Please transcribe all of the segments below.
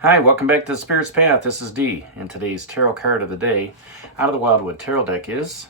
Hi, welcome back to the Spirit's Path. This is D, and today's tarot card of the day out of the Wildwood Tarot deck is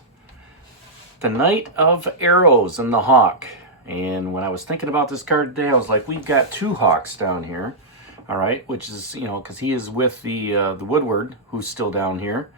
the Knight of Arrows and the Hawk. And when I was thinking about this card today, I was like, we've got two hawks down here, all right, which is, because he is with the Woodward, who's still down here,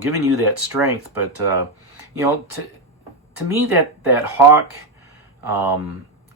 giving you that strength. But, to me, that hawk,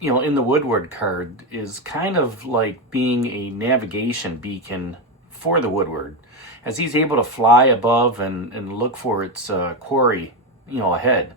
in the Woodward card is kind of like being a navigation beacon for the Woodward, as he's able to fly above and look for its quarry, ahead.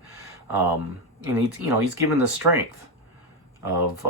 And he's given the strength of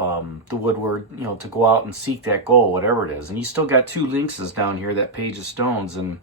the Woodward, to go out and seek that goal, whatever it is. And you still got two lynxes down here, that page of stones, and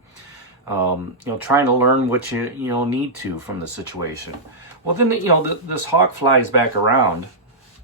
trying to learn what you need to from the situation. Well, then this hawk flies back around,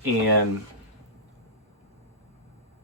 and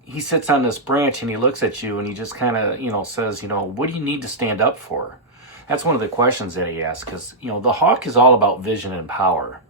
he sits on this branch and he looks at you and he just kind of, says, what do you need to stand up for? That's one of the questions that he asks, because, the hawk is all about vision and power.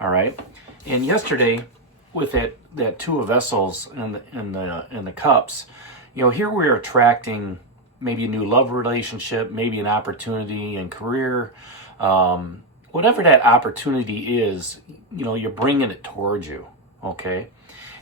All right. And yesterday with that two of vessels and the cups, here we're attracting maybe a new love relationship, maybe an opportunity in career, whatever that opportunity is, you're bringing it towards you. Okay,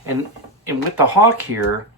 and with the hawk here,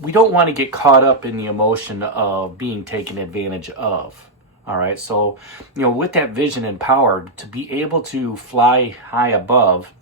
we don't want to get caught up in the emotion of being taken advantage of. All right, so with that vision and power to be able to fly high above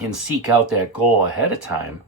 and seek out that goal ahead of time.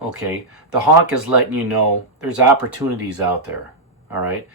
Okay, the hawk is letting you know there's opportunities out there. All right,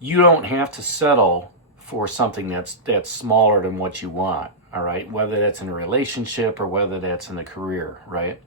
you don't have to settle for something that's smaller than what you want. All right, whether that's in a relationship or whether that's in a career, right?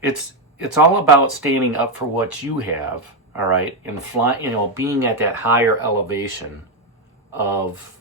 It's all about standing up for what you have, all right, and being at that higher elevation of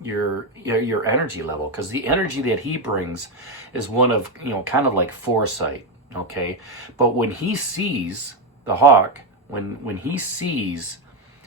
your energy level, because the energy that he brings is one of kind of like foresight, okay? But when he sees the hawk, when he sees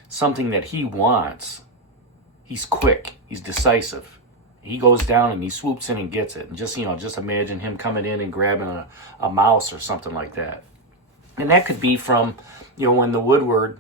something that he wants, he's quick, he's decisive. He goes down and he swoops in and gets it. And just imagine him coming in and grabbing a mouse or something like that. And that could be from, when the Woodward,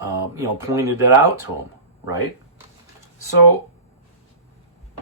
pointed it out to him, right? So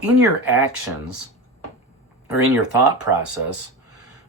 in your actions or in your thought process,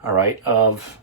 all right, of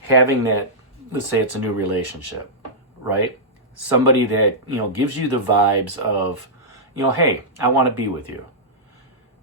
having that, let's say it's a new relationship, right? Somebody that, gives you the vibes of, hey, I want to be with you.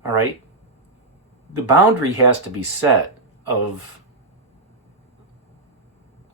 All right, the boundary has to be set of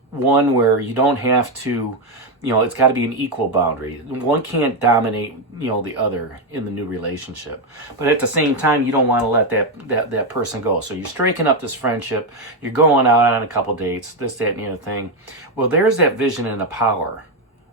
one where you don't have to, it's got to be an equal boundary. One can't dominate, the other in the new relationship. But at the same time, you don't want to let that person go. So you're striking up this friendship. You're going out on a couple dates, this, that, and the other thing. Well, there's that vision and the power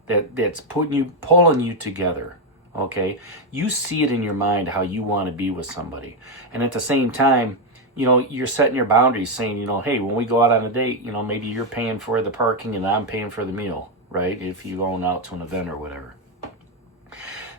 that's pulling you together. Okay, you see it in your mind how you want to be with somebody, and at the same time, you're setting your boundaries, saying, hey, when we go out on a date, maybe you're paying for the parking and I'm paying for the meal, right? If you're going out to an event or whatever.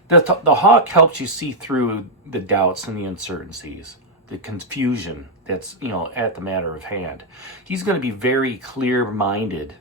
The hawk helps you see through the doubts and the uncertainties, the confusion that's at the matter of hand. He's going to be very clear-minded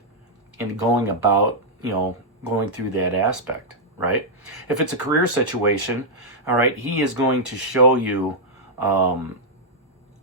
in going about going through that aspect. Right? If it's a career situation, all right, he is going to show you,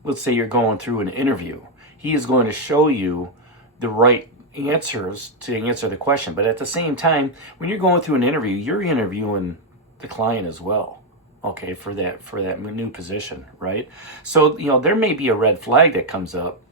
let's say you're going through an interview. He is going to show you the right answers to answer the question. But at the same time, when you're going through an interview, you're interviewing the client as well, okay, for that new position, right? So, there may be a red flag that comes up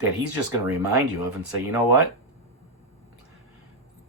that he's just going to remind you of and say, you know what?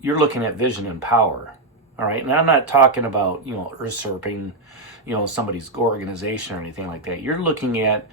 You're looking at vision and power. All right, and I'm not talking about, usurping, somebody's organization or anything like that. You're looking at,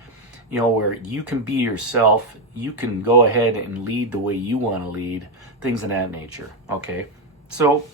where you can be yourself, you can go ahead and lead the way you want to lead, things of that nature, okay? So,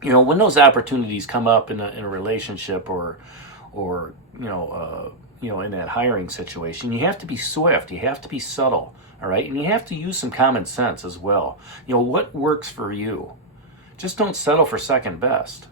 when those opportunities come up in a relationship or in that hiring situation, you have to be swift, you have to be subtle, all right? And you have to use some common sense as well. What works for you? Just don't settle for second best,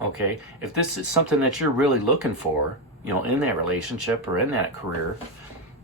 okay? If this is something that you're really looking for, in that relationship or in that career,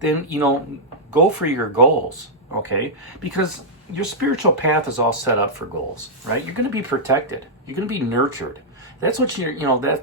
then, go for your goals, okay? Because your spiritual path is all set up for goals, right? You're going to be protected. You're going to be nurtured. That's what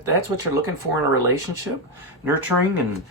that's what you're looking for in a relationship, nurturing, and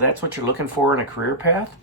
that's what you're looking for in a career path.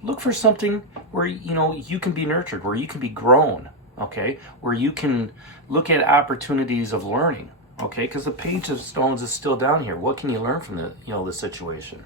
Look for something where you can be nurtured, where you can be grown, okay? Where you can look at opportunities of learning, okay? Because the Page of Stones is still down here. What can you learn from the situation?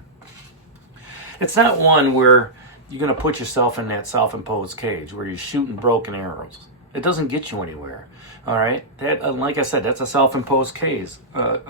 It's not one where you're going to put yourself in that self-imposed cage where you're shooting broken arrows. It doesn't get you anywhere. All right, that like I said, that's a self-imposed cave. But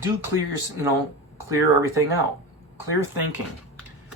do clear everything out. Clear thinking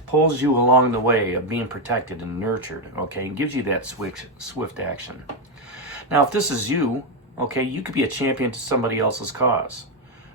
pulls you along the way of being protected and nurtured. Okay, and gives you that swift action. Now, if this is you, okay, you could be a champion to somebody else's cause.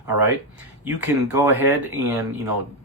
All right, you can go ahead and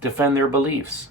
defend their beliefs.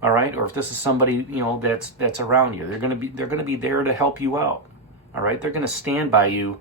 All right, or if this is somebody that's around you, they're gonna be there to help you out. All right, they're gonna stand by you,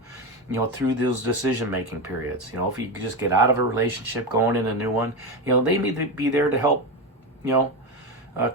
through those decision making periods. If you just get out of a relationship, going in a new one, they may be there to help,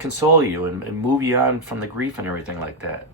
console you and move you on from the grief and everything like that.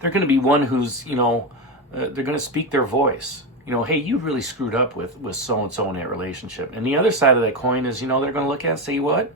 They're gonna be one who's they're gonna speak their voice. Hey, you really screwed up with so and so in that relationship. And the other side of that coin is, they're gonna look at it and say, what?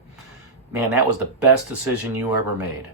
Man, that was the best decision you ever made.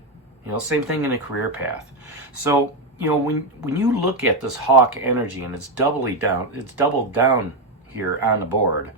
Same thing in a career path. So, when you look at this hawk energy and it's doubled down here on the board,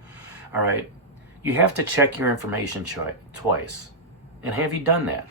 all right, you have to check your information twice. And have you done that?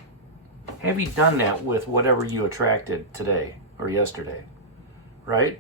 Have you done that with whatever you attracted today or yesterday, right?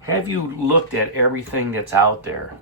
Have you looked at everything that's out there,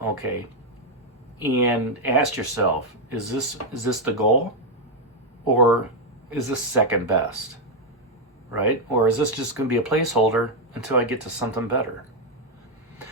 okay, and asked yourself, is this the goal, or is this second best, right? Or is this just going to be a placeholder until I get to something better?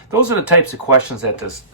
Those are the types of questions that this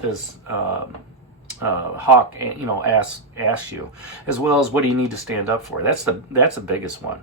hawk asks you, as well as what do you need to stand up for. That's the biggest one,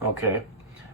okay?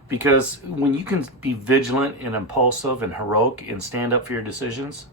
Because when you can be vigilant and impulsive and heroic and stand up for your decisions,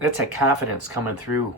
that's that confidence coming through.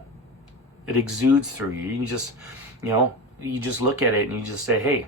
It exudes through you. You just look at it and you just say, hey,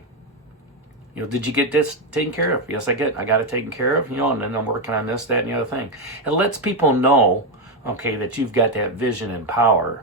did you get this taken care of? Yes, I got it taken care of, and then I'm working on this, that, and the other thing. It lets people know, okay, that you've got that vision and power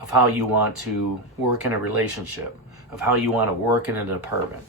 of how you want to work in a relationship, of how you want to work in an apartment,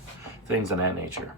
things of that nature.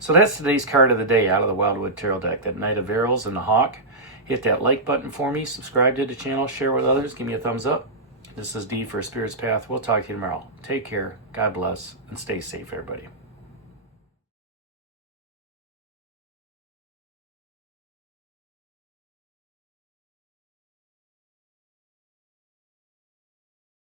So that's today's card of the day out of the Wildwood Tarot deck, that Knight of Arrows and the Hawk. Hit that like button for me, subscribe to the channel, share with others, give me a thumbs up. This is D for Spirit's Path. We'll talk to you tomorrow. Take care, God bless, and stay safe, everybody.